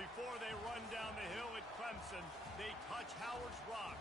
Before they run down the hill at Clemson, they touch Howard's rock.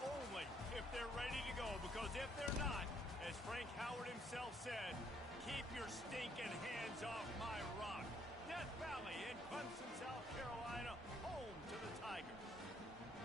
Only if they're ready to go, because if they're not, as Frank Howard himself said, keep your stinking hands off my rock. Death Valley in Clemson, South Carolina, home to the Tigers.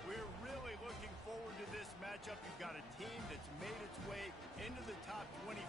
We're really looking forward to this matchup. You've got a team that's made its way into the top 25,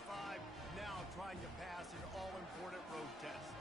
now trying to pass an all-important road test.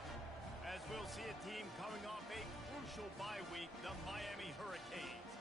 As we'll see a team coming off a crucial bye week, the Miami Hurricanes,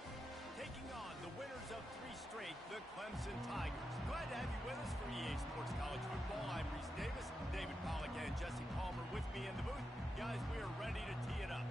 taking on the winners of 3 straight, the Clemson Tigers. Glad to have you with us for EA Sports College Football. I'm Reese Davis, David Pollack, and Jesse Palmer with me in the booth. Guys, we are ready to tee it up.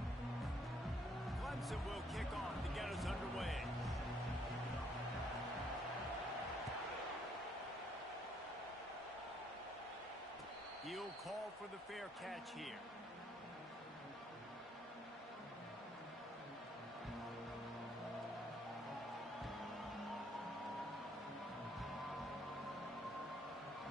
Clemson will kick off to get us underway. He'll call for the fair catch here.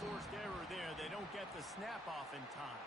Forced error there. They don't get the snap off in time.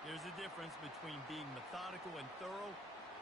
There's a difference between being methodical and thorough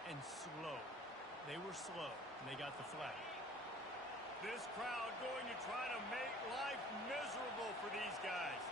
and slow. They were slow, and they got the flag. This crowd going to try to make life miserable for these guys.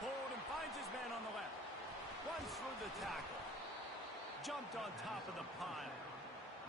Hold and finds his man on the left. Runs through the tackle. Jumped on top of the pile.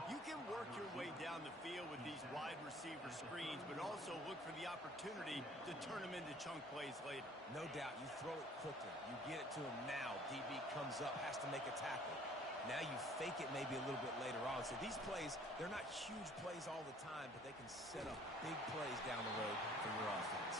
You can work your way down the field with these wide receiver screens, but also look for the opportunity to turn them into chunk plays later. No doubt. You throw it quickly. You get it to him now. DB comes up, has to make a tackle. Now you fake it maybe a little bit later on. So these plays, they're not huge plays all the time, but they can set up big plays down the road for your offense.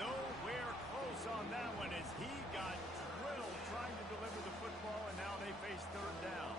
Nowhere close on that one as he got drilled trying to deliver the football, and now they face third down.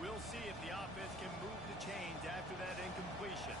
We'll see if the offense can move the chains after that incompletion.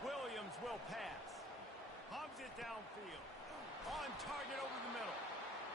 Williams will pass. Hogs it downfield. On target over the middle.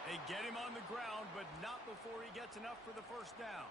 They get him on the ground, but not before he gets enough for the first down.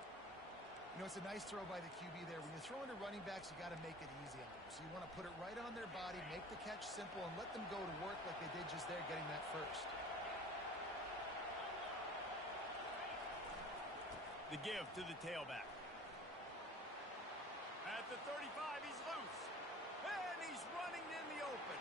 You know, it's a nice throw by the QB there. When you're throwing to running backs, you got to make it easy on them. So you want to put it right on their body, make the catch simple, and let them go to work like they did just there, getting that first. The give to the tailback. At the 35, he's loose. And he's running in the open.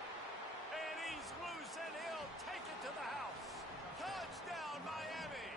And he's loose, and he'll take it to the house. Touchdown, Miami!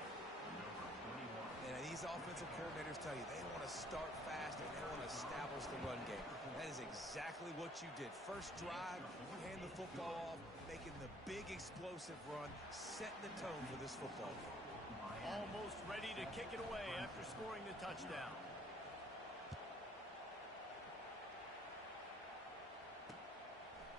And these offensive coordinators tell you they want to start fast and they want to establish the run game. That is exactly what you did. First drive, you hand the football off, making the big explosive run, setting the tone for this football game. Almost ready to kick it away after scoring the touchdown.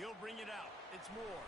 He'll bring it out. It's Moore.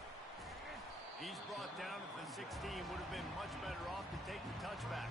He's brought down at the 16. Would have been much better off to take the touchback.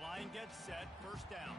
Line gets set, first down.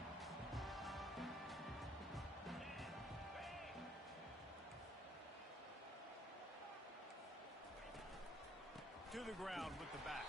To the ground with the back.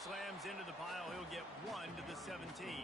Slams into the pile. He'll get 1 to the 17. You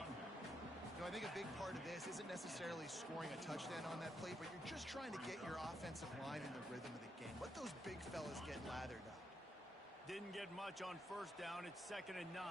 know, I think a big part of this isn't necessarily scoring a touchdown on that play, but you're just trying to get your offensive line in the rhythm of the game. Let those big fellas get lathered up. Didn't get much on first down. It's 2nd and 9.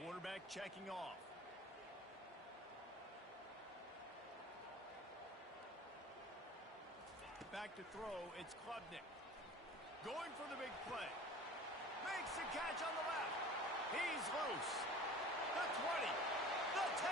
Quarterback checking off. Back to throw. It's Klubnik. Going for the big play. makes the catch on the left. He's loose. The 20, the 10.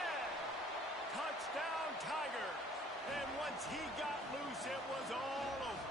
Touchdown, Tigers. And once he got loose, it was all over.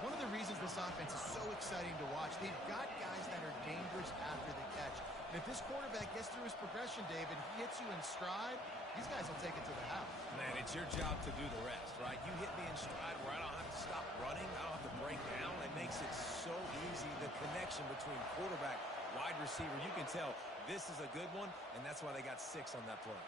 One of the reasons this offense is so exciting to watch, they've got guys that are dangerous after the catch. And if this quarterback gets through his progression, David, he hits you in stride, these guys will take it to the house. Man, it's your job to do the rest, right? You hit me in stride where I don't have to stop running. I don't have to break down. It makes it so easy, the connection between quarterback, wide receiver. You can tell this is a good one, and that's why they got 6 on that play.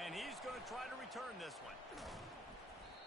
And he's going to try to return this one.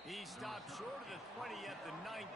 He stopped short of the 20 at the 19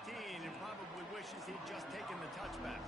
and probably wishes he'd just taken the touchback.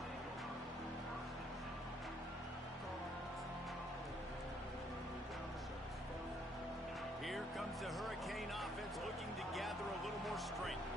Here comes the Hurricane offense looking to gather a little more strength.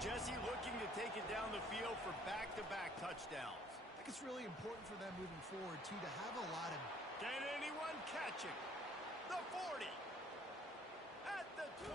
Jesse looking to take it down the field for back-to-back touchdowns. I think it's really important for them moving forward, too, to have a lot of... Can anyone catch him? The 40. At the 20.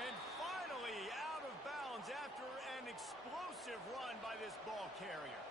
And finally out of bounds after an explosive run by this ball carrier.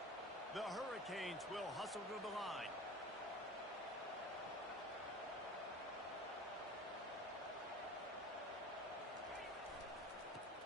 The Hurricanes will hustle to the line.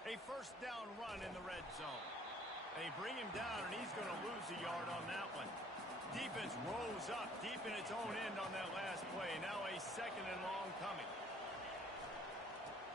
A first down run in the red zone. They bring him down, and he's going to lose a yard on that one. Defense rose up deep in its own end on that last play. Now a second and long coming.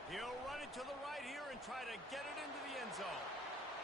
He'll run it to the right here and try to get it into the end zone.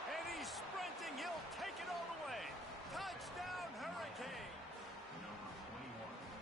And he's sprinting. He'll take it all the way. Touchdown, Hurricane.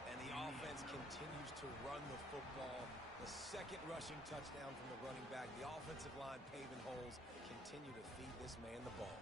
And the offense continues to run the football. The second rushing touchdown from the running back. The offensive line paving holes. Continue to feed this man the ball.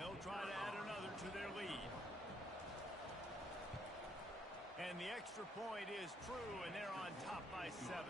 They'll try to add another to their lead. And the extra point is true, and they're on top by 7.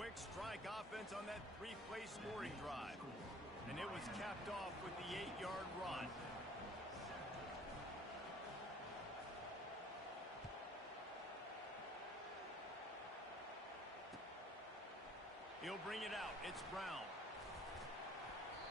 Quick strike offense on that 3-play scoring drive. And it was capped off with the 8-yard run. He'll bring it out. It's Brown.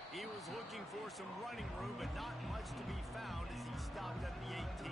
He was looking for some running room, but not much to be found as he stopped at the 18.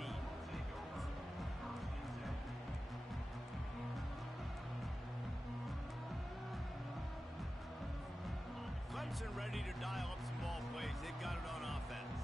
Clemson ready to dial up some ball plays. They've got it on offense.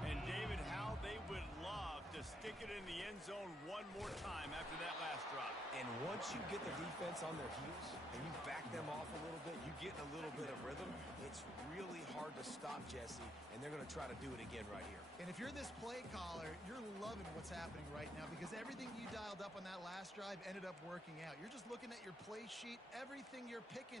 And David, how they would love to stick it in the end zone one more time after that last drop. And once you get the defense on their heels and you back them off a little bit, you get in a little bit of rhythm, it's really hard to stop Jesse, and they're going to try to do it again right here. And if you're this play caller, you're loving what's happening right now because everything you dialed up on that last drive ended up working out. You're just looking at your play sheet. Everything you're picking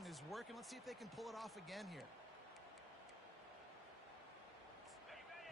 is working. Let's see if they can pull it off again here.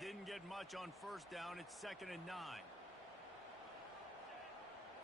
Didn't get much on first down. It's 2nd and 9.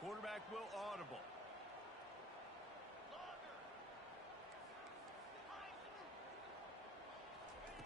Quarterback will audible.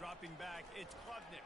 Dropping back, it's Klubnik.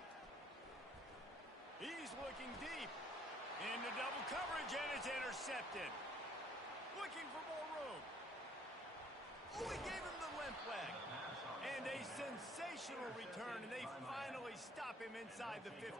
He's looking deep. Into double coverage, and it's intercepted. Looking for more room. Oh, he gave him the limp leg. And a sensational return, and they finally stop him inside the 15.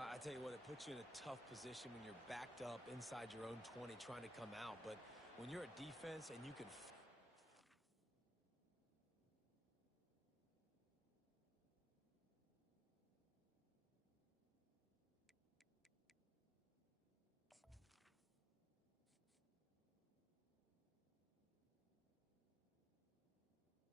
I tell you what, it puts you in a tough position when you're backed up inside your own 20 trying to come out. But when you're a defense and you can...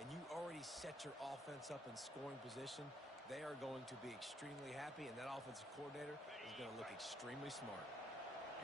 and you already set your offense up in scoring position, they are going to be extremely happy, and that offensive coordinator is going to look extremely smart.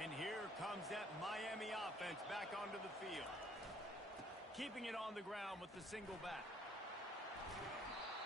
And here comes that Miami offense back onto the field. Keeping it on the ground with the single back.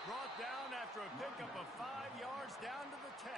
Brought down after a pickup of 5 yards down to the 10.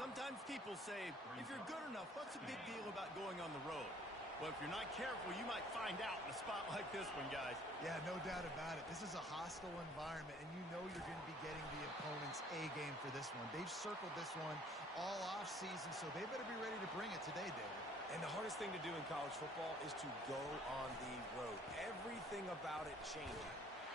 Sometimes people say, if you're good enough, what's the big deal about going on the road? Well, if you're not careful, you might find out in a spot like this one, guys. Yeah, no doubt about it. This is a hostile environment, and you know you're going to be getting the opponent's A game for this one. They've circled this one all offseason, so they better be ready to bring it today, David. And the hardest thing to do in college football is to go on the road. Everything about it changes.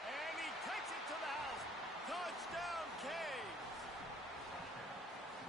And he takes it to the house. Touchdown, Canes.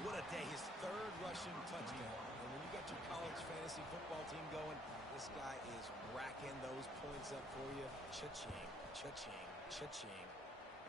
What a day. His third rushing touchdown. And when you got your college fantasy football team going, this guy is racking those points up for you. Cha-ching, cha-ching, cha-ching.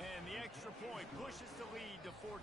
And the extra point pushes the lead to 14.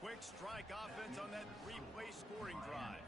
Quick strike offense on that three-play scoring drive.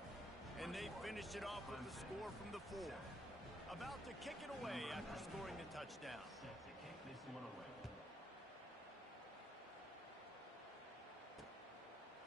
And they finished it off with the score from the 4. About to kick it away after scoring the touchdown.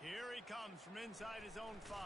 Here he comes from inside his own 5.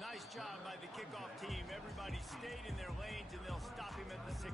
Nice job by the kickoff team. Everybody stayed in their lanes, and they'll stop him at the 16.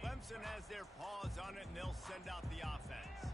Clemson has their paws on it, and they'll send out the offense.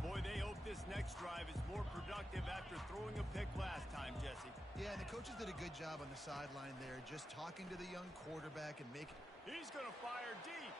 Boy, they hope this next drive is more productive after throwing a pick last time, Jesse. Yeah, and the coaches did a good job on the sideline there, just talking to the young quarterback and making... He's going to fire deep.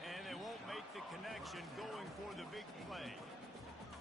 And they won't make the connection going for the big play.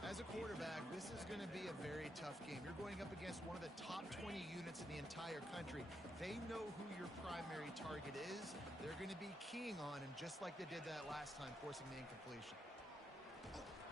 As a quarterback, this is going to be a very tough game. You're going up against one of the top 20 units in the entire country. They know who your primary target is. They're going to be keying on him just like they did that last time, forcing the incompletion.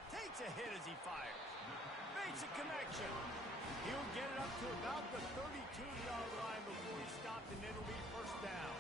Takes a hit as he fires. Makes a connection. He'll get it up to about the 32-yard line before he stopped, and it'll be first down.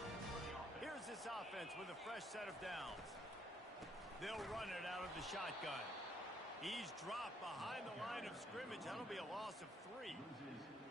Here's this offense with a fresh set of downs. They'll run it out of the shotgun. He's dropped behind the line of scrimmage. That'll be a loss of 3.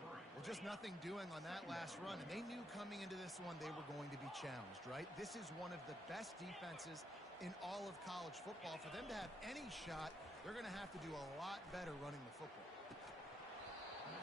Well, just nothing doing on that last run, and they knew coming into this one they were going to be challenged, right? This is one of the best defenses in all of college football. For them to have any shot, they're going to have to do a lot better running the football.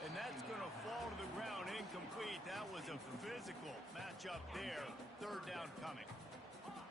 And that's going to fall to the ground incomplete. That was a physical matchup there. Third down coming.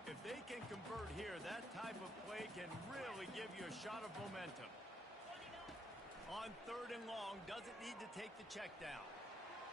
If they can convert here, that type of play can really give you a shot of momentum. On third and long, doesn't need to take the check down.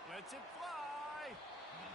Lets it fly.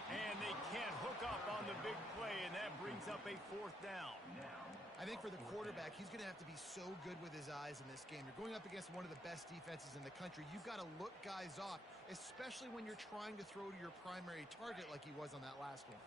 And they can't hook up on the big play, and that brings up a fourth down. I think for the quarterback, he's going to have to be so good with his eyes in this game. You're going up against one of the best defenses in the country. You've got to look guys off, especially when you're trying to throw to your primary target like he was on that last one.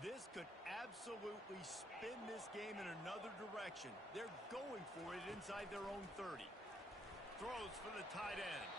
This could absolutely spin this game in another direction. They're going for it inside their own 30. Throws for the tight end.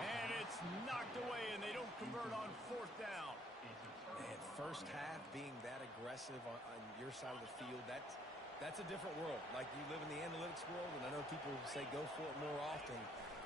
And it's knocked away, and they don't convert on fourth down. And first half being that aggressive on your side of the field, that's a different world. Like, you live in the analytics world, and I know people say go for it more often.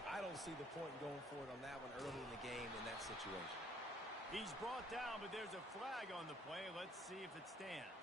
I don't see the point in going for it on that one early in the game in that situation. He's brought down, but there's a flag on the play. Let's see if it stands.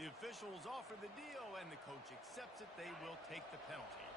The officials offer the deal, and the coach accepts it. They will take the penalty.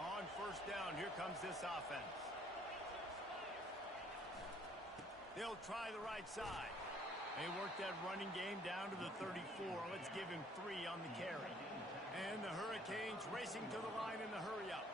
On first down, here comes this offense. They'll try the right side. They work that running game down to the 34. Let's give him 3 on the carry. And the Hurricanes racing to the line in the hurry-up.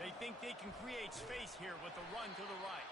They think they can create space here with a run to the right.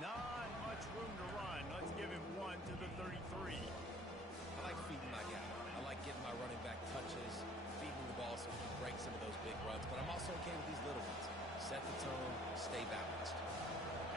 Not much room to run. Let's give him 1 to the 33. I like feeding my guy. I like getting my running back touches, feeding the ball so he can break some of those big runs. But I'm also okay with these little ones. Set the tone, stay balanced.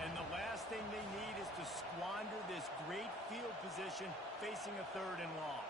And the last thing they need is to squander this great field position facing a third and long.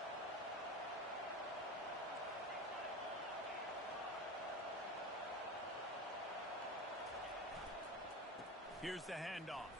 Here's the handoff.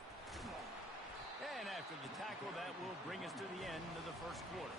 And after the tackle, that will bring us to the end of the first quarter.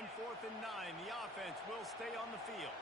On 4th and 9, the offense will stay on the field.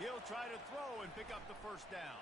He'll try to throw and pick up the first down.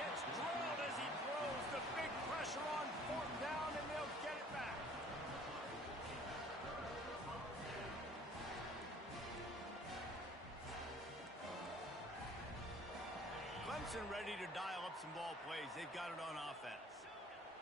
Gets drilled as he throws. The big pressure on 4th down, and they'll get it back. Clemson ready to dial up some ball plays. They've got it on offense.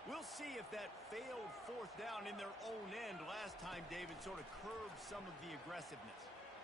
We'll see if that failed 4th down in their own end last time, David, sort of curbed some of the aggressiveness.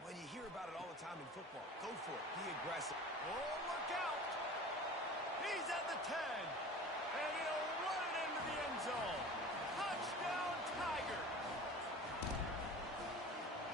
When you hear about it all the time in football, go for it. Be aggressive. Oh, look out! He's at the 10, and he'll run it into the end zone. Touchdown, Tiger!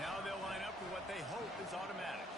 Now they'll line up for what they hope is automatic.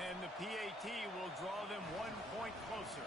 And the PAT will draw them 1 point closer.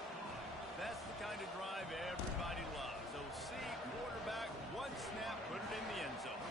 That's the kind of drive everybody loves. OC quarterback, one snap, put it in the end zone.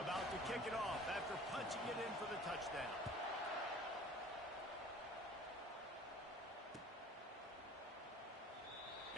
About to kick it off after punching it in for the touchdown.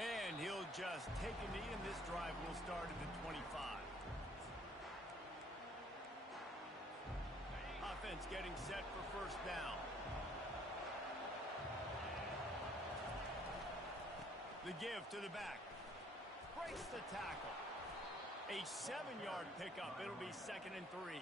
And he'll just take a knee, and this drive will start at the 25. Offense getting set for first down. The give to the back. Breaks the tackle. A 7-yard pickup. It'll be 2nd and 3.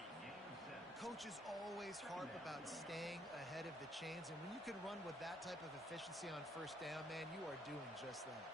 Coaches always harp about staying ahead of the chains, and when you can run with that type of efficiency on first down, man, you are doing just that.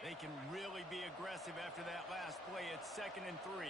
They can really be aggressive after that last play. It's 2nd and 3.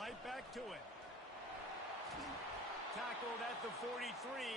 Right back to it. Tackled at the 43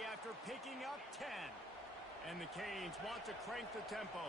after picking up 10. And the Canes want to crank the tempo.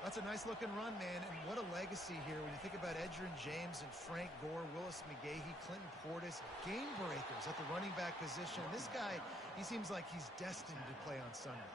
That's a nice-looking run, man, and what a legacy here when you think about Edgerrin James and Frank Gore, Willis McGahee, Clinton Portis, game breakers at the running back position. This guy, he seems like he's destined to play on Sunday.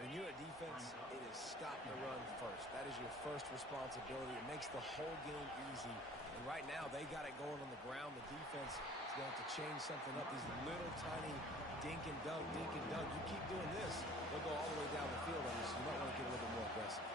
When you're a defense, it is stop the run first. That is your first responsibility. It makes the whole game easy. And right now, they got it going on the ground. The defense is going to have to change something up. These little tiny dink and dunk, dink and dunk. You keep doing this, they'll go all the way down the field on you, so you might want to get a little bit more aggressive.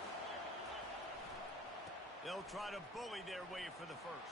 They'll try to bully their way for the first.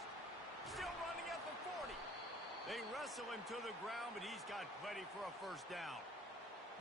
Still running at the 40. They wrestle him to the ground, but he's got plenty for a first down.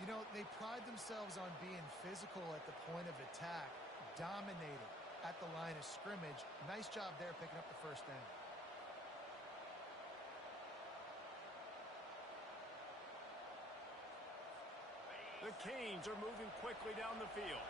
You know, they pride themselves on being physical at the point of attack, dominating at the line of scrimmage. Nice job there picking up the first down. The Canes are moving quickly down the field.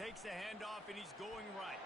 Takes the handoff, and he's going right.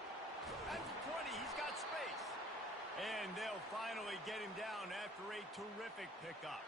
At the 20, he's got space. And they'll finally get him down after a terrific pickup.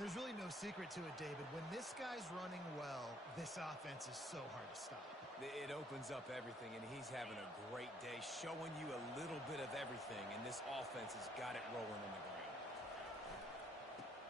There's really no secret to it, David. When this guy's running well, this offense is so hard to stop. It opens up everything, and he's having a great day, showing you a little bit of everything, and this offense has got it rolling on the ground.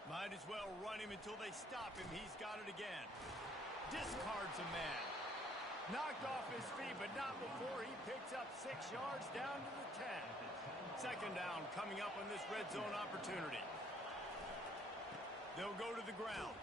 Might as well run him until they stop him. He's got it again. Discards a man. Knocked off his feet, but not before he picks up 6 yards down to the 10. Second down coming up on this red zone opportunity. They'll go to the ground.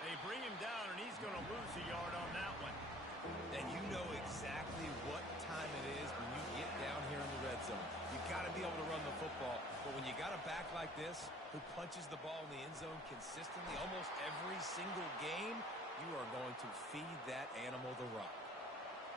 They bring him down, and he's going to lose a yard on that one. And you know exactly what time it is when you get down here in the red zone. You got to be able to run the football, but when you got a back like this who punches the ball in the end zone consistently almost every single game, you are going to feed that animal the rock.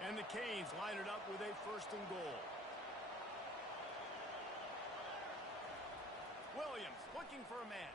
And the Canes line it up with a first and goal. Williams looking for a man.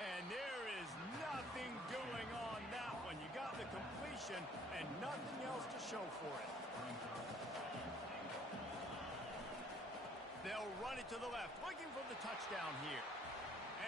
And there is nothing doing on that one. You got the completion and nothing else to show for it. They'll run it to the left, looking for the touchdown here.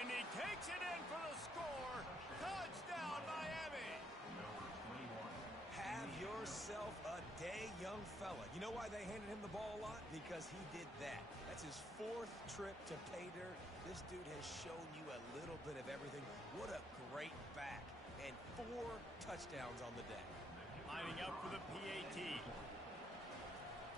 And he takes it in for the score. Touchdown, Miami. Have yourself a day, young fella. You know why they handed him the ball a lot? Because he did that. That's his 4th trip to pay dirt. This dude has shown you a little bit of everything. What a great back. And and 4 touchdowns on the day. Lining up for the PAT.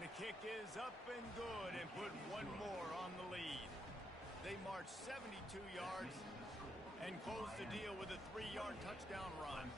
The kick is up and good and put one more on the lead. They march 72 yards and close the deal with a 3-yard touchdown run.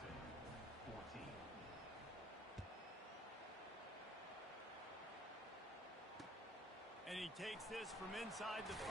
And he takes this from inside the 5.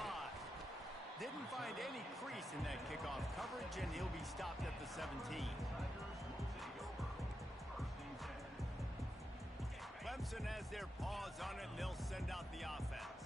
Didn't find any crease in that kickoff coverage, and he'll be stopped at the 17. Clemson has their paws on it, and they'll send out the offense.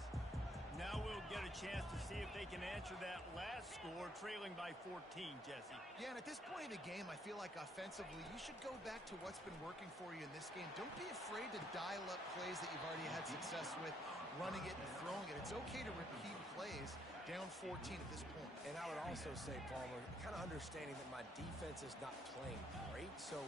Now we'll get a chance to see if they can answer that last score, trailing by 14, Jesse. Yeah, and at this point in the game, I feel like offensively, you should go back to what's been working for you in this game. Don't be afraid to dial up plays that you've already had success with, running it and throwing it. It's okay to repeat plays down 14 at this point. And I would also say, Palmer, kind of understanding that my defense is not playing great. So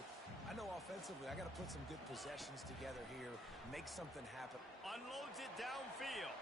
I know offensively I got to put some good possessions together here, make something happen. Unloads it downfield.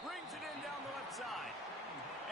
Brings it in down the left side.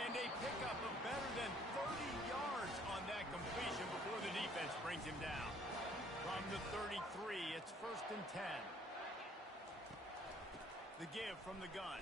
And a pickup of better than 30 yards on that completion before the defense brings him down. From the 33, it's 1st and 10. The give from the gun.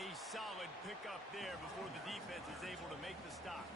A solid pickup there before the defense is able to make the stop.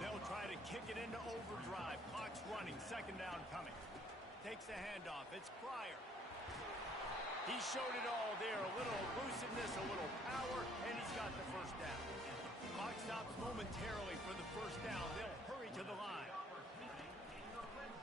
They'll try to kick it into overdrive. Clock's running. 2nd down coming. Takes the handoff. It's Pryor. He showed it all there. A little elusiveness, a little power, and he's got the 1st down. Clock stops momentarily for the 1st down. They'll hurry to the line.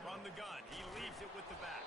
From the gun. He leaves it with the back.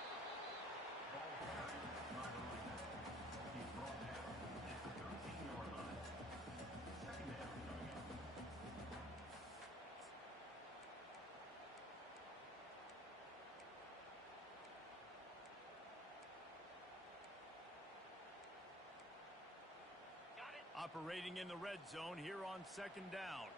Operating in the red zone here on 2nd down.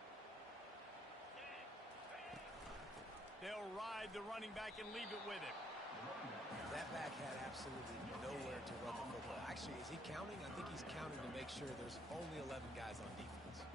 They'll ride the running back and leave it with him. That back had absolutely nowhere to run the football. Actually, is he counting? I think he's counting to make sure there's only 11 guys on defense.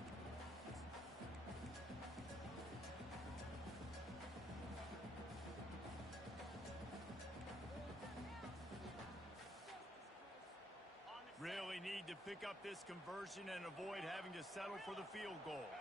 Really need to pick up this conversion and avoid having to settle for the field goal.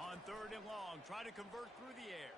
On 3rd and long, try to convert through the air.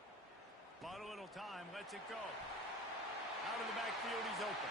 Bought a little time, lets it go. Out of the backfield, he's open.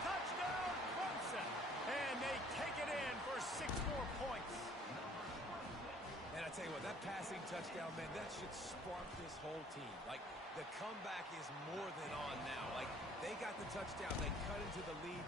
Touchdown, Clemson! And they take it in for 6 more points. And I tell you what, that passing touchdown, man, that should spark this whole team. Like, the comeback is more than on now. Like, they got the touchdown. They cut into the lead.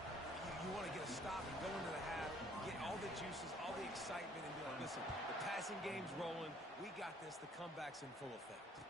You want to get a stop and go into the half, get all the juices, all the excitement, and be like, listen, the passing game's rolling. We got this. The comeback's in full effect.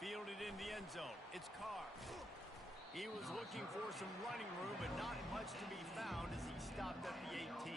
Fielded in the end zone. It's Carr. He was looking for some running room, but not much to be found as he stopped at the 18.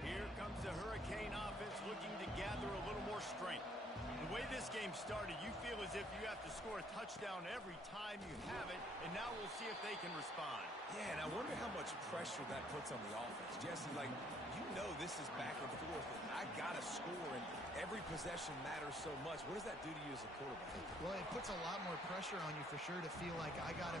Here comes the Hurricane offense looking to gather a little more strength. The way this game started, you feel as if you have to score a touchdown every time you have it, and now we'll see if they can respond. Yeah, and I wonder how much pressure that puts on the offense. Jesse, like, you know this is back and forth, and I got to score, and every possession matters so much. What does that do to you as a quarterback? Well, it puts a lot more pressure on you for sure to feel like I got to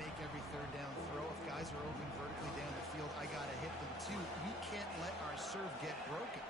make every 3rd down throw. If guys are open vertically down the field, I got to hit them too. We can't let our serve get broken.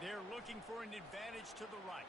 They're looking for an advantage to the right.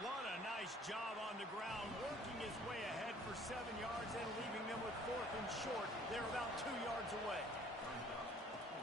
What a nice job on the ground, working his way ahead for 7 yards and leaving them with 4th and short. They're about 2 yards away.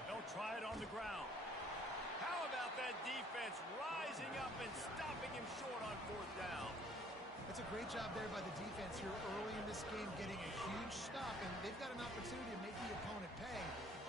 They'll try it on the ground. How about that defense rising up and stopping him short on 4th down? That's a great job there by the defense here early in this game, getting a huge stop, and they've got an opportunity to make the opponent pay.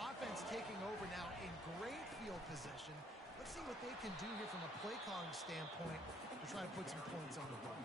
Offense taking over now in great field position. Let's see what they can do here from a play calling standpoint to try to put some points on the board.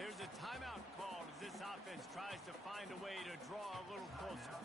There's a timeout called as this offense tries to find a way to draw a little closer.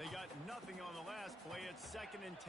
They got nothing on the last play. It's 2nd and 10.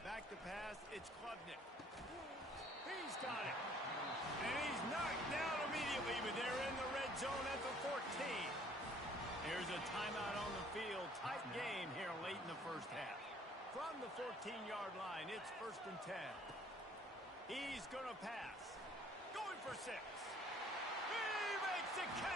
Back to pass, it's Klubnik. He's got it. And he's knocked down immediately, but they're in the red zone at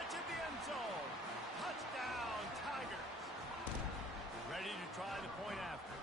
catch in the end zone. Touchdown, Tigers. Ready to try the point after.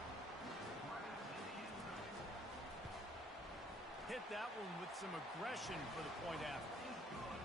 Hit that one with some aggression for the point after.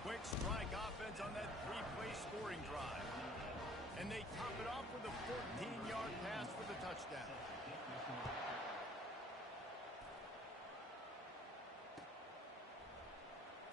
Quick strike offense on that three-play scoring drive. And they top it off with a 14-yard pass for the touchdown.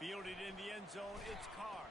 Fielded in the end zone, it's Carr.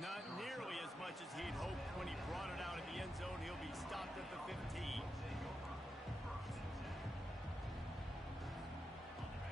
Not nearly as much as he'd hoped when he brought it out of the end zone. He'll be stopped at the 15.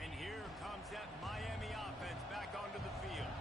And here comes that Miami offense back onto the field.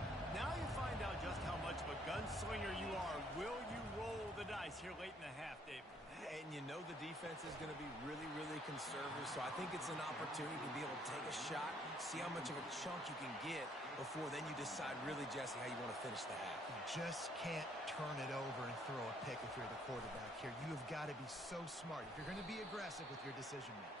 Now you find out just how much of a gunslinger you are. Will you roll the dice here late in the half, David? And you know the defense is going to be really, really conservative, so I think it's an opportunity to be able to take a shot, see how much of a chunk you can get before then you decide really, Jesse, how you want to finish the half. You just can't turn it over and throw a pick if you're the quarterback here. You have got to be so smart if you're going to be aggressive with your decision-making.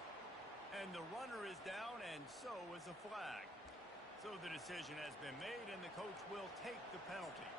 And the runner is down, and so is a flag. So the decision has been made, and the coach will take the penalty.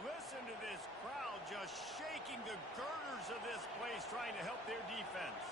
Listen to this crowd just shaking the girders of this place, trying to help their defense.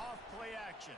Off play action.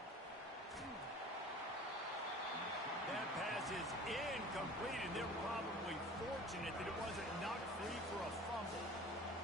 That pass is incomplete, and they're probably fortunate that it wasn't knocked free for a fumble.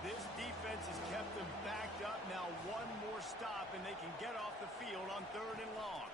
This defense has kept them backed up. Now one more stop, and they can get off the field on 3rd and long.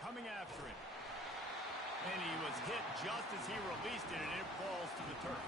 Coming after him. And he was hit just as he released it, and it falls to the turf.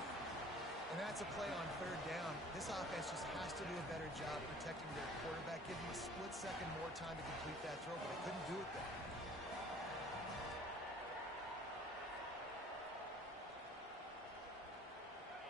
And that's a play on 3rd down. This offense just has to do a better job protecting their quarterback, give him a split second more time to complete that throw, but they couldn't do it there.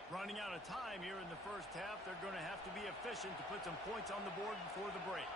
Running out of time here in the first half, they're going to have to be efficient to put some points on the board before the break.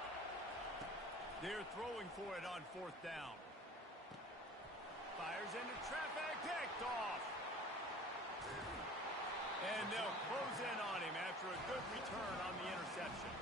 They're throwing for it on 4th down. Fires into traffic, picked off. And they'll close in on him after a good return on the interception.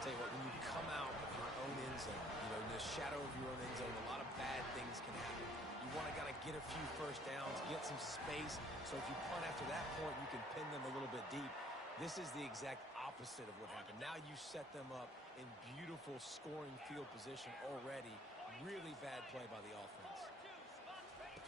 Tell you what, when you come out of your own end zone, you know, in the shadow of your own end zone, a lot of bad things can happen. You want to kind of get a few first downs, get some space, so if you punt after that point, you can pin them a little bit deep. This is the exact opposite of what happened. Now you set them up in beautiful scoring field position already. Really bad play by the offense.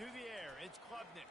To the air, it's Klubnik.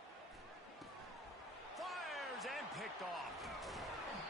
Fires and picked off.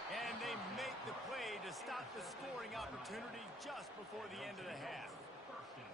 And they make the play to stop the scoring opportunity just before the end of the half.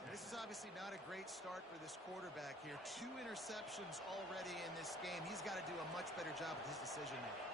This is obviously not a great start for this quarterback here. 2 interceptions already in this game. He's got to do a much better job with his decision-making.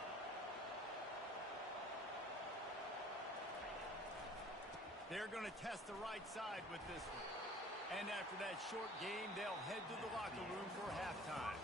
They're going to test the right side with this one. And after that short game, they'll head to the locker room for halftime.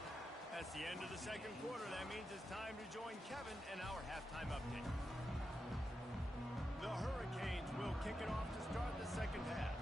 That's the end of the second quarter. That means it's time to join Kevin and our halftime update. The Hurricanes will kick it off to start the second half.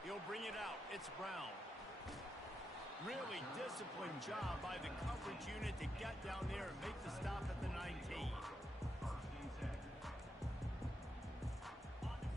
He'll bring it out. It's Brown. Really disciplined job by the coverage unit to get down there and make the stop at the 19.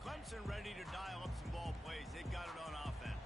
Clemson ready to dial up some ball plays. They've got it on offense.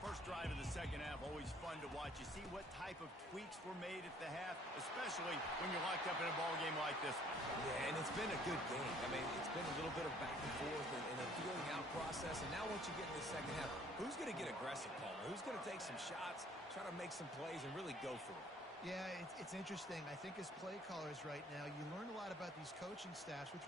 First drive of the second half, always fun to watch. You see what type of tweaks were made at the half, especially when you're locked up in a ball game like this one. Yeah, and it's been a good game. I mean, it's been a little bit of back and forth and a feeling out process. And now once you get in the second half, who's going to get aggressive, Palmer? Who's going to take some shots, try to make some plays, and really go for it? Yeah, it's interesting. I think as play callers right now, you learn a lot about these coaching staffs with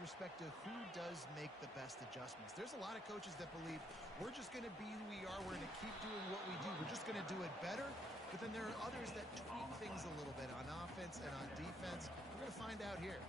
respect to who does make the best adjustments. There's a lot of coaches that believe we're just going to be who we are. We're going to keep doing what we do. We're just going to do it better. But then there are others that tweak things a little bit on offense and on defense. We're going to find out here.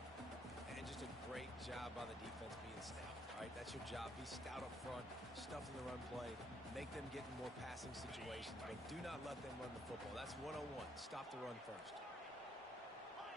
And just a great job by the defense being stout. All right, that's your job. Be stout up front, stuff in the run play, make them get in more passing situations, but do not let them run the football. That's 101. Stop the run first.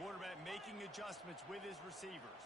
Quarterback making adjustments with his receivers.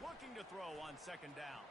Looking to throw on second down.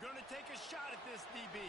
Going to take a shot at this DB.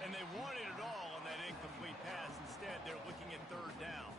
And they wanted it all on that incomplete pass. Instead, they're looking at third down.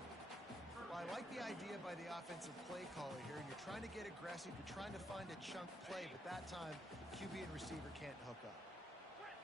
idea by the offensive play caller here, and you're trying to get aggressive. You're trying to find a chunk play, but that time, QB and receiver can't hook up.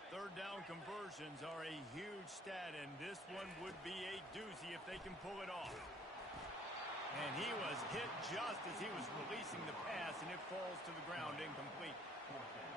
Third down conversions are a huge stat, and this one would be a doozy if they can pull it off. And he was hit just as he was releasing the pass, and it falls to the ground incomplete.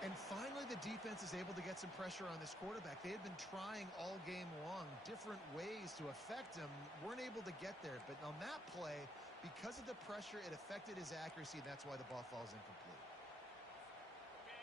And finally, the defense is able to get some pressure on this quarterback. They had been trying all game long, different ways to affect him, weren't able to get there. But on that play, because of the pressure, it affected his accuracy, and that's why the ball falls incomplete.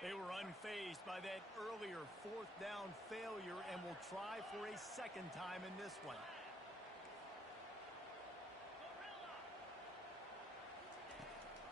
They were unfazed by that earlier fourth down failure and will try for a second time in this one.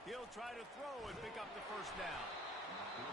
He'll try to throw and pick up the first down.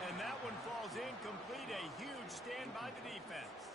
And that one falls incomplete. A huge stand by the defense.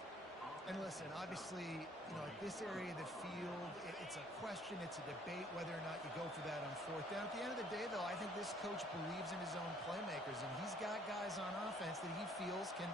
And listen, obviously, at this area of the field, it's a question, it's a debate whether or not you go for that on fourth down. At the end of the day, though, I think this coach believes in his own playmakers, and he's got guys on offense that he feels can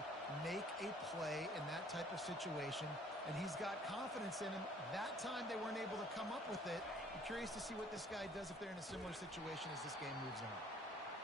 make a play in that type of situation, and he's got confidence in him. That time, they weren't able to come up with it. I'm curious to see what this guy does if they're in a similar situation as this game moves on.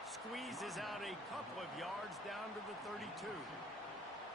Squeezes out a couple of yards down to the 32.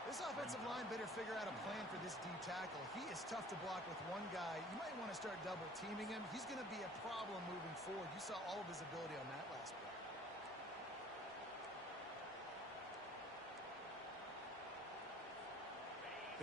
This offensive line better figure out a plan for this D tackle. He is tough to block with one guy. You might want to start double teaming him. He's going to be a problem moving forward. You saw all of his ability on that last play.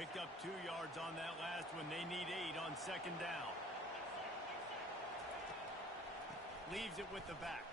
Picked up 2 yards on that last one. They need 8 on second down. Leaves it with the back.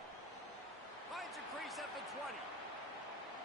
Finds a crease at the 20.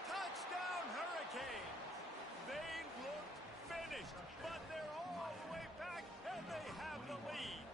Touchdown, Hurricanes! They looked finished, but they're all the way back, and they have the lead.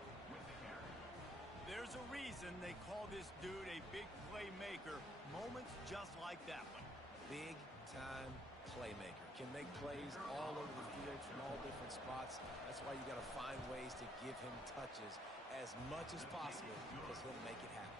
There's a reason they call this dude a big playmaker. Moments just like that one. Big-time playmaker. Can make plays all over the field from all different spots. That's why you got to find ways to give him touches as much as possible because he'll make it happen.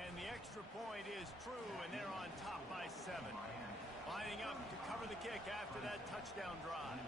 And the extra point is true, and they're on top by 7. Lining up to cover the kick after that touchdown drive.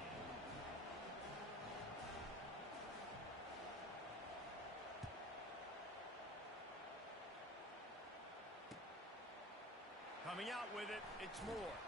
Coming out with it, it's Moore.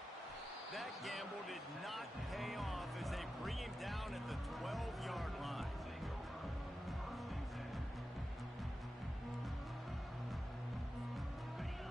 That gamble did not pay off as they bring him down at the 12-yard line.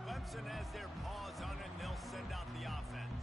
Clemson has their paws on it, and they'll send out the offense.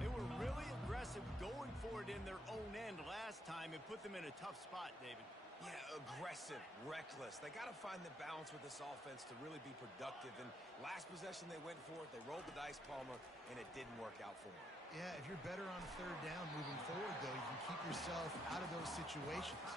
They were really aggressive going for it in their own end last time. It put them in a tough spot, David. Yeah, aggressive, reckless. They got to find the balance with this offense to really be productive. And last possession they went for it. They rolled the dice, Palmer, and it didn't work out for them. Yeah, if you're better on third down moving forward, though, you can keep yourself out of those situations.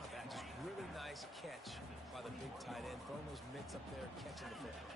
Oh, that just really nice catch by the big tight end. Throwing those mitts up there, catching the football.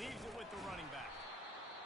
Leaves it with the running back.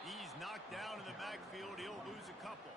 He's knocked down in the backfield. He'll lose a couple.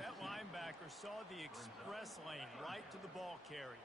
That linebacker saw the express lane right to the ball carrier.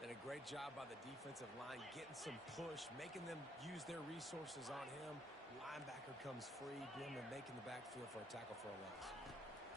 Did a great job by the defensive line, getting some push, making them use their resources on him. Linebacker comes free, doing the making the backfield for a tackle for a loss.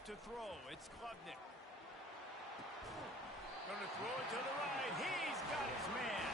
To throw, it's Klubnik. Going to throw it to the right. He's got his man.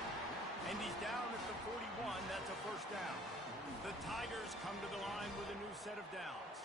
And he's down at the 41. That's a first down. The Tigers come to the line with a new set of downs.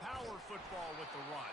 Power football with the run.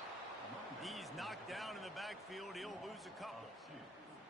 He's knocked down in the backfield. He'll lose a couple.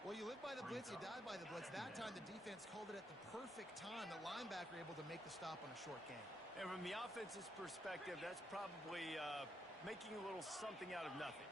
Well, you live by the blitz, you die by the blitz. That time the defense called it at the perfect time. The linebacker able to make the stop on a short gain. And from the offense's perspective, that's probably making a little something out of nothing.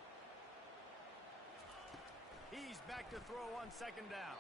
He's back to throw on second down.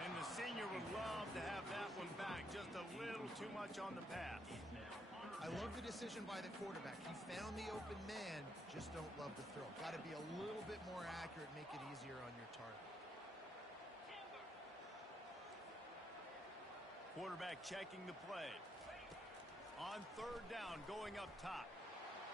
And the senior would love to have that one back. Just a little too much on the pass. I love the decision by the quarterback. He found the open man, just don't love the throw. Got to be a little bit more accurate, make it easier on your target. Quarterback checking the play. On third down, going up top.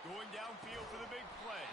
Going downfield for the big play.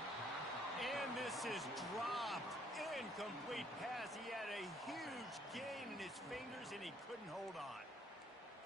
And this is dropped. Incomplete pass. He had a huge gain in his fingers, and he couldn't hold on.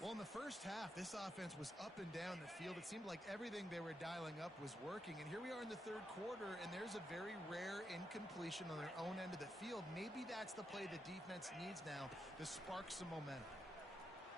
Well, in the first half, this offense was up and down the field. It seemed like everything they were dialing up was working. And here we are in the third quarter, and there's a very rare incompletion on their own end of the field. Maybe that's the play the defense needs now to spark some momentum.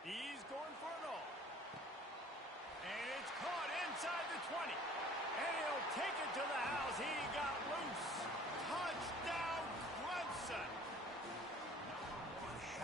He's going for it all. And it's caught inside the 20. And he'll take it to the house. He got loose. Touchdown, Clemson.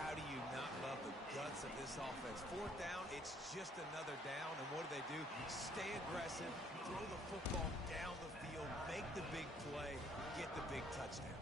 How do you not love the guts of this offense? Fourth down, it's just another down. And what do? Stay aggressive, throw the football down the field, make the big play, get the big touchdown.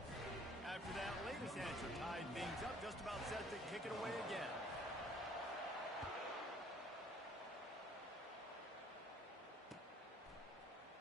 After that latest answer tied things up, just about set to kick it away again.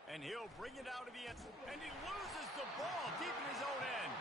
And he'll bring it out of the end. And he loses the ball deep in his own end.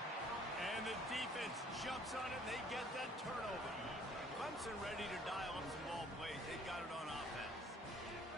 And the defense jumps on it, and they get that turnover. Clemson ready to dial up some ball plays. They've got it on offense.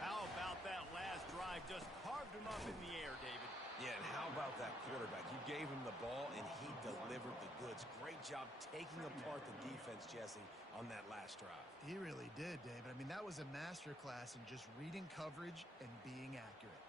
How about that last drive? Just carved him up in the air, David. Yeah, and how about that quarterback? You gave him the ball, and he delivered the goods. Great job taking apart the defense, Jesse, on that last drive. He really did, David. I mean, that was a masterclass in just reading coverage and being accurate.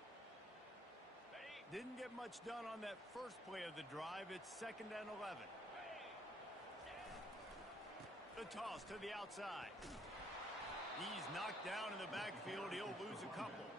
Didn't get much done on that first play of the drive. It's 2nd and 11. The toss to the outside. He's knocked down in the backfield. He'll lose a couple.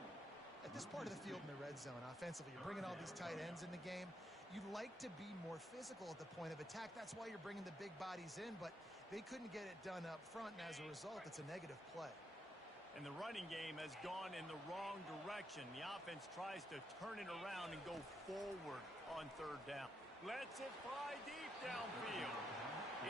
At this part of the field in the red zone, offensively, you're bringing all these tight ends in the game. You'd like to be more physical at the point of attack. That's why you're bringing the big bodies in, but they couldn't get it done up front, and as a result, it's a negative play. And the running game has gone in the wrong direction. The offense tries to turn it around and go forward on 3rd down. Lets it fly deep downfield.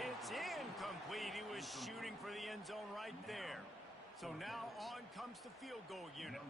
It's incomplete. He was shooting for the end zone right there. So now on comes the field goal unit.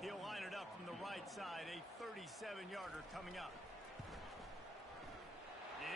He'll line it up from the right side. A 37-yarder coming up.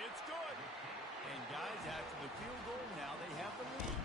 It's good. And guys, after the field goal, now they have the lead.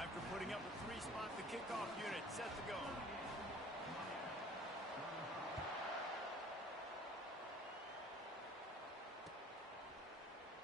After putting up a 3-spot, the kickoff unit set to go.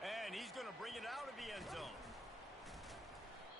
And he's going to bring it out of the end zone.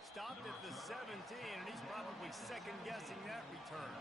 Stopped at the 17, and he's probably second-guessing that return.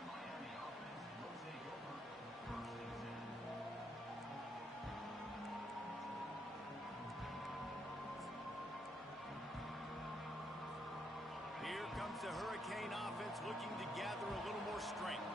Here comes the Hurricane offense looking to gather a little more strength.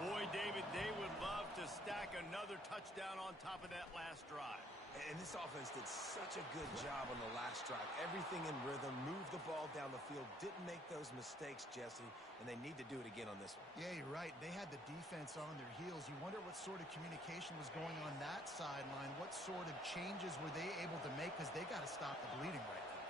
Boy, David, they would love to stack another touchdown on top of that last drive. And this offense did such a good job on the last drive. Everything in rhythm, moved the ball down the field, didn't make those mistakes, Jesse, and they need to do it again on this one. Yeah, you're right. They had the defense on their heels. You wonder what sort of communication was going on that sideline. What sort of changes were they able to make, because they got to stop the bleeding right now.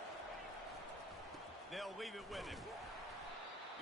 They'll leave it with him.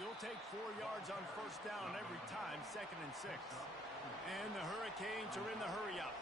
You'll take 4 yards on 1st down every time, 2nd and 6. And the Hurricanes are in the hurry-up.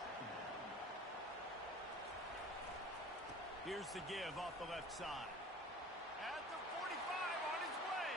Here's the give off the left side. At the 45 on his way.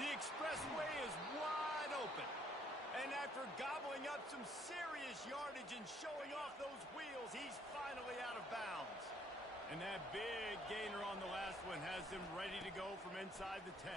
The expressway is wide open. And after gobbling up some serious yardage and showing off those wheels, he's finally out of bounds. And that big gainer on the last one has him ready to go from inside the 10.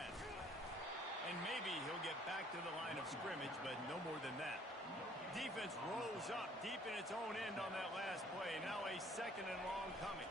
And maybe he'll get back to the line of scrimmage, but no more than that. Defense rose up deep in its own end on that last play. Now a 2nd and long coming.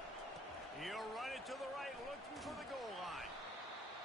He'll run it to the right, looking for the goal line.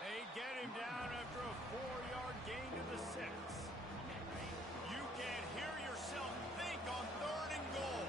They get him down after a 4-yard gain to the 6. You can't hear yourself think on 3rd and goal.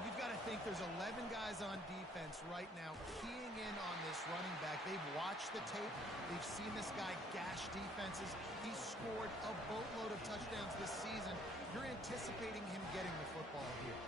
You've got to think there's 11 guys on defense right now keying in on this running back. They've watched the tape. They've seen this guy gash defenses. He's scored a boatload of touchdowns this season. You're anticipating him getting the football here.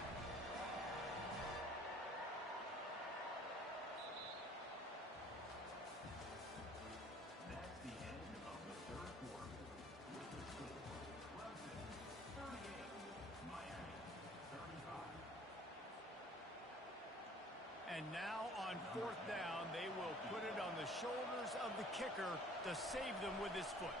And now on 4th down, they will put it on the shoulders of the kicker to save them with his foot.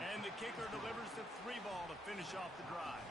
And the kicker delivers the 3 ball to finish off the drive.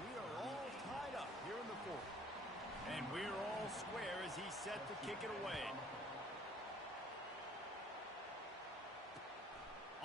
We are all tied up here in the 4th. And we're all square as he's set to kick it away.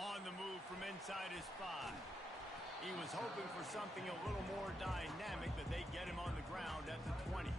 On the move from inside his 5. He was hoping for something a little more dynamic, but they get him on the ground at the 20.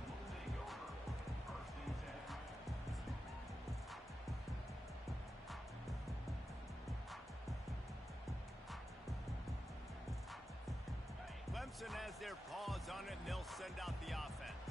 Clemson has their paws on it, and they'll send out the offense.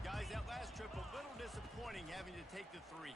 Guys, that last trip a little disappointing having to take the 3.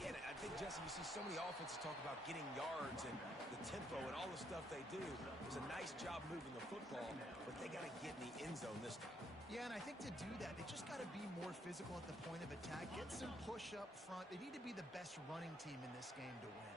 Yeah, I think, Jesse, you see so many offenses talk about getting yards and the tempo and all the stuff they do. It was a nice job moving the football, but they got to get in the end zone this time. Yeah, and I think to do that, they just got to be more physical at the point of attack, get some push up front. They need to be the best running team in this game to win.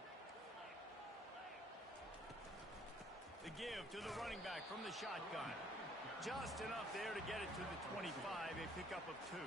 The give to the running back from the shotgun. Just enough there to get it to the 25, a pickup of 2.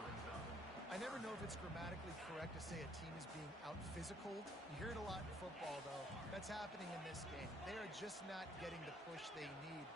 I never know if it's grammatically correct to say a team is being out-physical. You hear it a lot in football, though. That's happening in this game. They are just not getting the push they need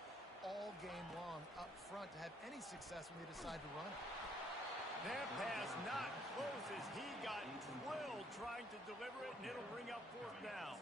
all game long up front to have any success when they decide to run it. That pass not close as he got twirled trying to deliver it, and it'll bring up 4th down.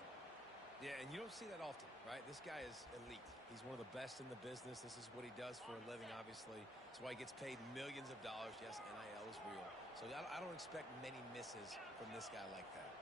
Yeah, and you don't see that often, right? This guy is elite. He's one of the best in the business. This is what he does for a living, obviously. That's why he gets paid millions of dollars. Yes, NIL is real. So I don't expect many misses from this guy like that.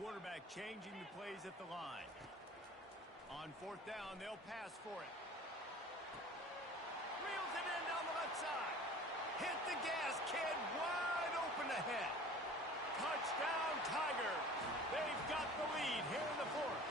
Quarterback changing the plays at the line. On 4th down, they'll pass for it. Reels it in down the left side. Hit the gas, kid. Wide open ahead. Touchdown, Tigers. They've got the lead here in the 4th.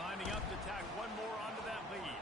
Lining up to tack one more onto that lead.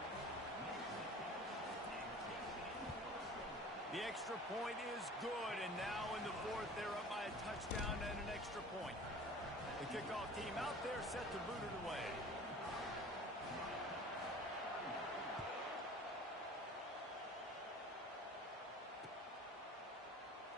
The extra point is good, and now in the 4th, they're up by a touchdown and an extra point. The kickoff team out there set to boot it away.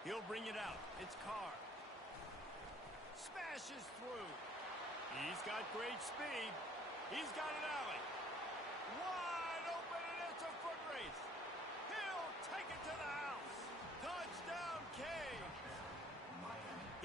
He'll bring it out. It's Carr. Smashes through. He's got great speed. He's got an alley. Wide open, and it's a foot race. He'll take it to the house. Touchdown, Caves.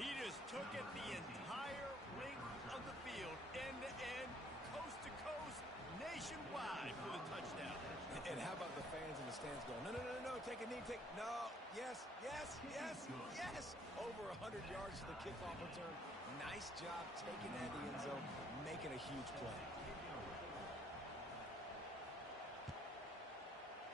He just took it the entire length of the field, end to end, coast to coast, nationwide for the touchdown. And how about the fans in the stands going, no, no, no, no, take a knee, no, yes, yes, yes, yes. Over 100 yards to the kickoff return. Nice job taking that in the end zone, making a huge play.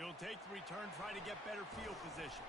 He'll take the return, try to get better field position.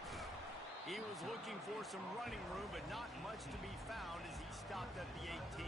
He was looking for some running room, but not much to be found as he stopped at the 18.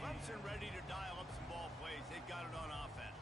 Clemson ready to dial up some ball plays. They've got it on offense.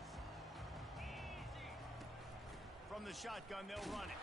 From the shotgun, they'll run it.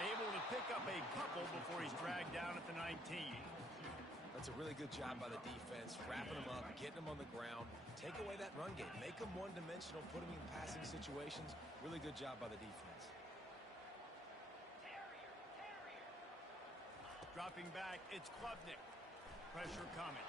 Able to pick up a couple before he's dragged down at the 19. That's a really good job by the defense, wrapping them up, getting them on the ground. Take away that run game. Make them one-dimensional, put them in passing situations. Really good job by the defense. Dropping back, it's Klubnik. Pressure coming.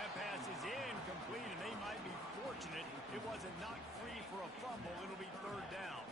That pass is incomplete, and they might be fortunate it wasn't knocked free for a fumble. It'll be 3rd down.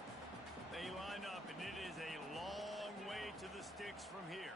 They line up, and it is a long way to the sticks from here.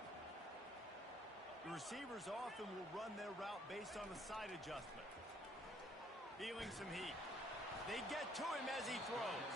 The receivers often will run their route based on a side adjustment. Feeling some heat. They get to him as he throws.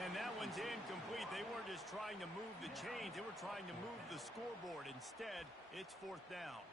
And that one's incomplete. They weren't just trying to move the chains. They were trying to move the scoreboard. Instead, it's 4th down.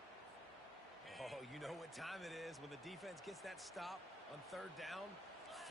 Oh, you know what time it is when the defense gets that stop on 3rd down.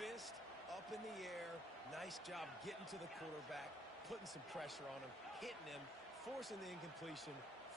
Fist up in the air. Nice job getting to the quarterback, putting some pressure on him, hitting him, forcing the incompletion.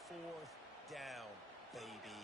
4th down, baby.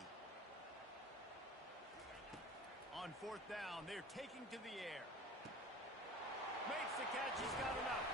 On 4th down, they're taking to the air. Makes the catch, he's got enough.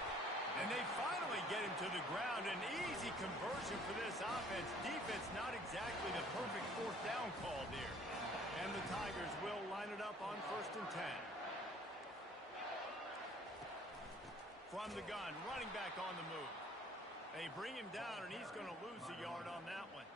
And they finally get him to the ground. An easy conversion for this offense. Defense not exactly the perfect 4th down call there. And the Tigers will line it up on 1st and 10. From the gun, running back on the move. They bring him down, and he's going to lose a yard on that one.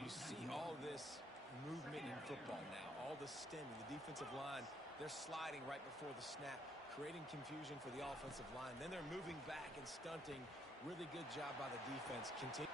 You see all this movement in football now, all the stemming, the defensive line They're sliding right before the snap, creating confusion for the offensive line. Then they're moving back and stunting. Really good job by the defense. Continue.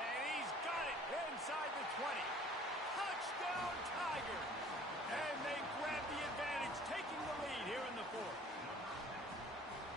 And he's got it inside the 20. Touchdown, Tigers! And they grab the advantage, taking the lead here in the fourth.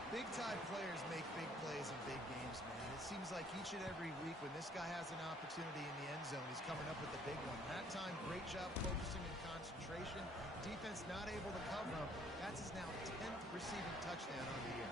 Big-time players make big plays in big games, man. It seems like each and every week when this guy has an opportunity in the end zone, he's coming up with the big one. That time, great job focusing and concentration. Defense not able to cover him. That's his now 10th receiving touchdown on the year.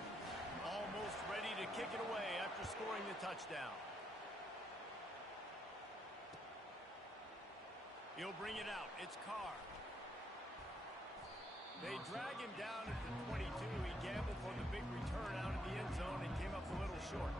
Almost ready to kick it away after scoring the touchdown. He'll bring it out. It's Carr. They drag him down at the 22. He gambled for the big return out of the end zone and came up a little short.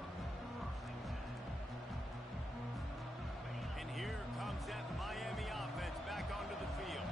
And here comes that Miami offense back onto the field.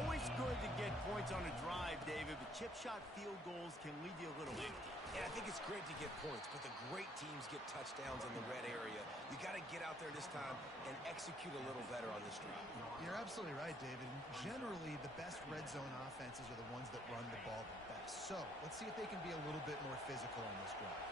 Always good to get points on a drive, David, but chip shot field goals can leave you a little empty. Yeah, I think it's great to get points, but the great teams get touchdowns in the red area. You got to get out there this time and execute a little better on this drive. You're absolutely right, David. Generally, the best red zone offenses are the ones that run the ball the best. So, let's see if they can be a little bit more physical on this drive.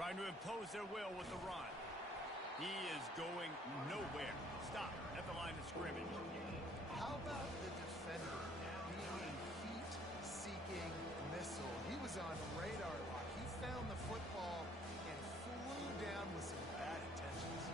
Trying to impose their will with the run. He is going nowhere. Stop at the line of scrimmage. How about the defender being a heat-seeking missile? He was on radar lock. He found the football and flew down with some bad intentions.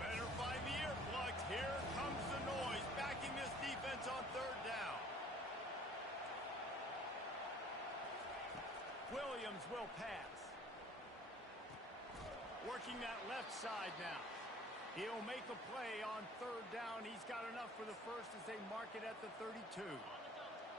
Better find the earplugs. Here comes the noise, backing this defense on third down. Williams will pass. Working that left side now. He'll make a play on third down. He's got enough for the first as they mark it at the 32.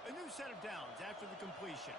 A new set of downs after the completion.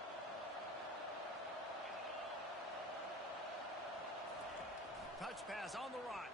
Touch pass on the run.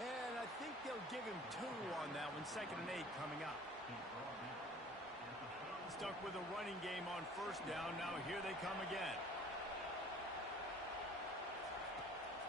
And I think they'll give him 2 on that one. 2nd and 8 coming up. Stuck with a running game on first down. Now here they come again.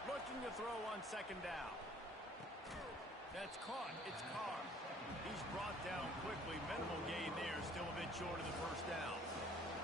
Looking to throw on 2nd down. That's caught. It's Carr. He's brought down quickly. Minimal gain there. Still a bit short of the first down.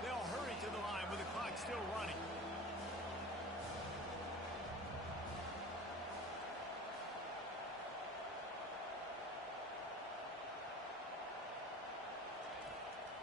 They'll hurry to the line with the clock still running.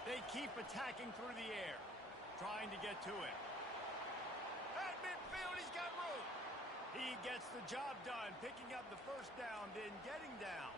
They keep attacking through the air, trying to get to it. At midfield, he's got room. He gets the job done, picking up the first down, then getting down.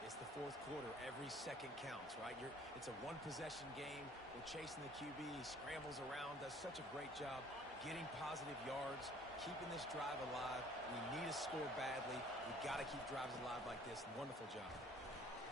It's the fourth quarter. Every second counts, right? It's a one-possession game. We're chasing the QB. He scrambles around, does such a great job getting positive yards, keeping this drive alive. We need to score badly. We've got to keep drives alive like this. Wonderful job.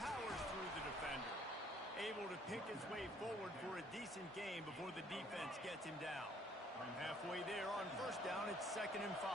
Powers through the defender. Able to pick his way forward for a decent game before the defense gets him down. Halfway there on first down, it's 2nd and 5.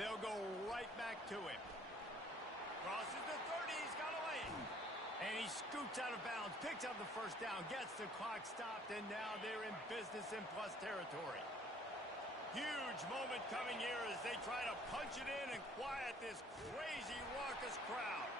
They'll go right back to him. Crosses the 30, he's got a lane. And he scoots out of bounds, picks up the first down, gets the clock stopped, and now they're in business in plus territory. Huge moment coming here as they try to punch it in and quiet this crazy, raucous crowd.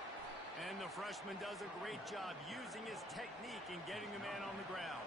And the freshman does a great job using his technique and getting the man on the ground.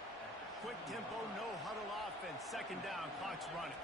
Quick tempo, no huddle offense. 2nd down, clock's running.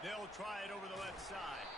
They'll try it over the left side.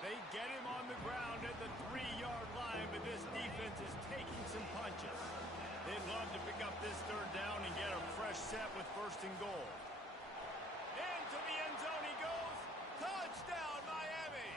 They get him on the ground at the 3-yard line, but this defense is taking some punches. They'd love to pick up this third down and get a fresh set with 1st and goal. Into the end zone he goes. Touchdown, Miami!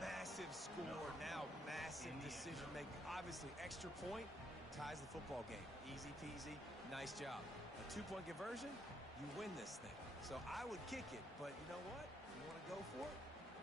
Massive score, now massive decision making. Obviously, extra point ties the football game. Easy peasy, nice job. A 2-point conversion, you win this thing. So I would kick it, but you know what? You want to go for it?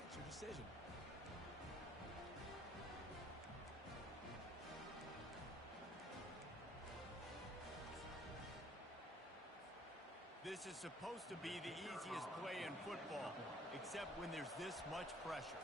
It's your decision. This is supposed to be the easiest play in football, except when there's this much pressure.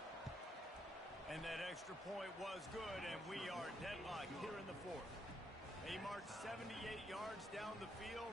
And that extra point was good, and we are deadlocked here in the fourth. They marched 78 yards down the field,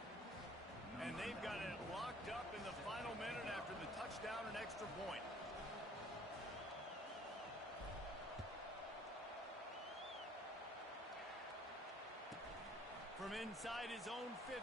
and they've got it locked up in the final minute after the touchdown and extra point. From inside his own 15,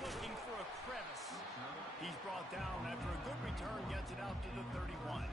looking for a crevice. He's brought down after a good return, gets it out to the 31.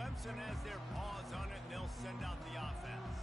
Clemson has their paws on it, and they'll send out the offense.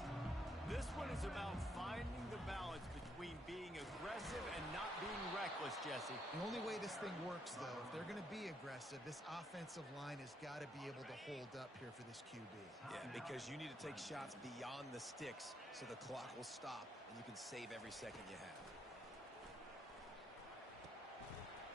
This one is about finding the balance between being aggressive and not being reckless, Jesse. The only way this thing works, though, if they're going to be aggressive, this offensive line has got to be able to hold up here for this QB. Yeah, because you need to take shots beyond the sticks so the clock will stop and you can save every second you have.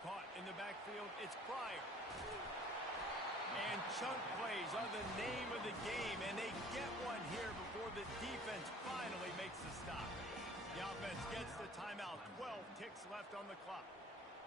Caught in the backfield, it's Pryor. And chunk plays are the name of the game, and they get one here before the defense finally makes the stop. The offense gets the timeout. 12 ticks left on the clock.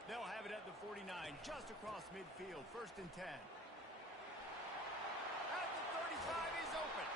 They'll have it at the 49, just across midfield, 1st and 10. At the 35, he's open.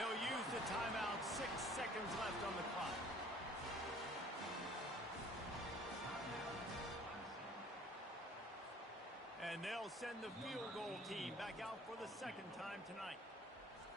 They'll use the timeout. 6 seconds left on the clock. And they'll send the field goal team back out for the 2nd time tonight.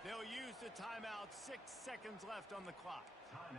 They'll use the timeout. 6 seconds left on the clock.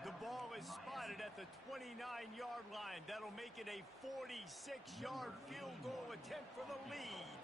The ball is spotted at the 29-yard line. That'll make it a 46-yard field goal attempt for the lead.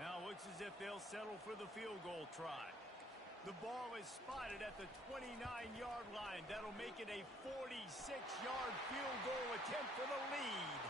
Now it looks as if they'll settle for the field goal try. The ball is spotted at the 29-yard line. That'll make it a 46-yard field goal attempt for the lead.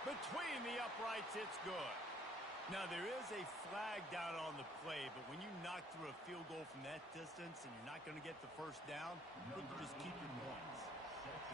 Between the uprights, it's good. Now, there is a flag down on the play, but when you knock through a field goal from that distance and you're not going to get the first down, you just keep your points.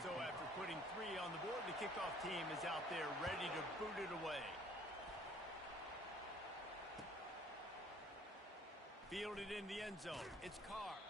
So after putting 3 on the board, the kickoff team is out there ready to boot it away. Fielded in the end zone. It's Carr.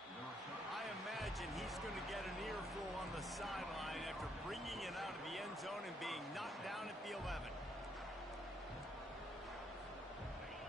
I imagine he's going to get an earful on the sideline after bringing it out of the end zone and being knocked down at the 11.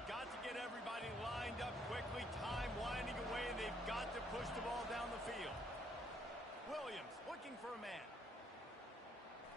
Got to get everybody lined up quickly. Time winding away, and they've got to push the ball down the field. Williams looking for a man.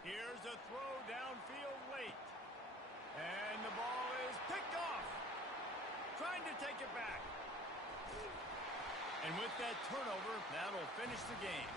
Here's a throw downfield late. And the ball is picked off. Trying to take it back. And with that turnover, that'll finish the game.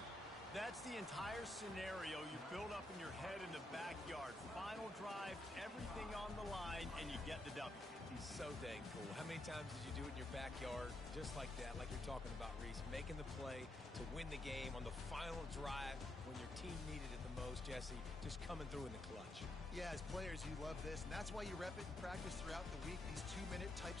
That's the entire scenario you build up in your head in the backyard. Final drive, everything on the line, and you get the W. He's so dang cool. How many times did you do it in your backyard just like that, like you're talking about, Reese? Making the play to win the game on the final drive when your team needed it the most, Jesse. Just coming through in the clutch. Yeah, as players, you love this, and that's why you rep it in practice throughout the week, these 2-minute type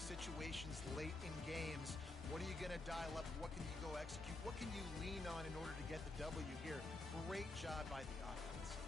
situations late in games. What are you going to dial up? What can you go execute? What can you lean on in order to get the W here? Great job by the offense.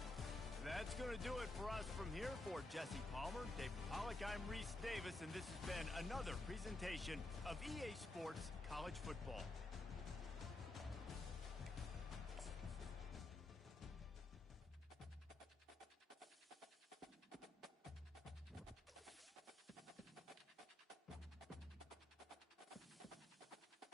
That's going to do it for us from here. For Jesse Palmer, David Pollack, I'm Reese Davis, and this has been another presentation of EA Sports College Football.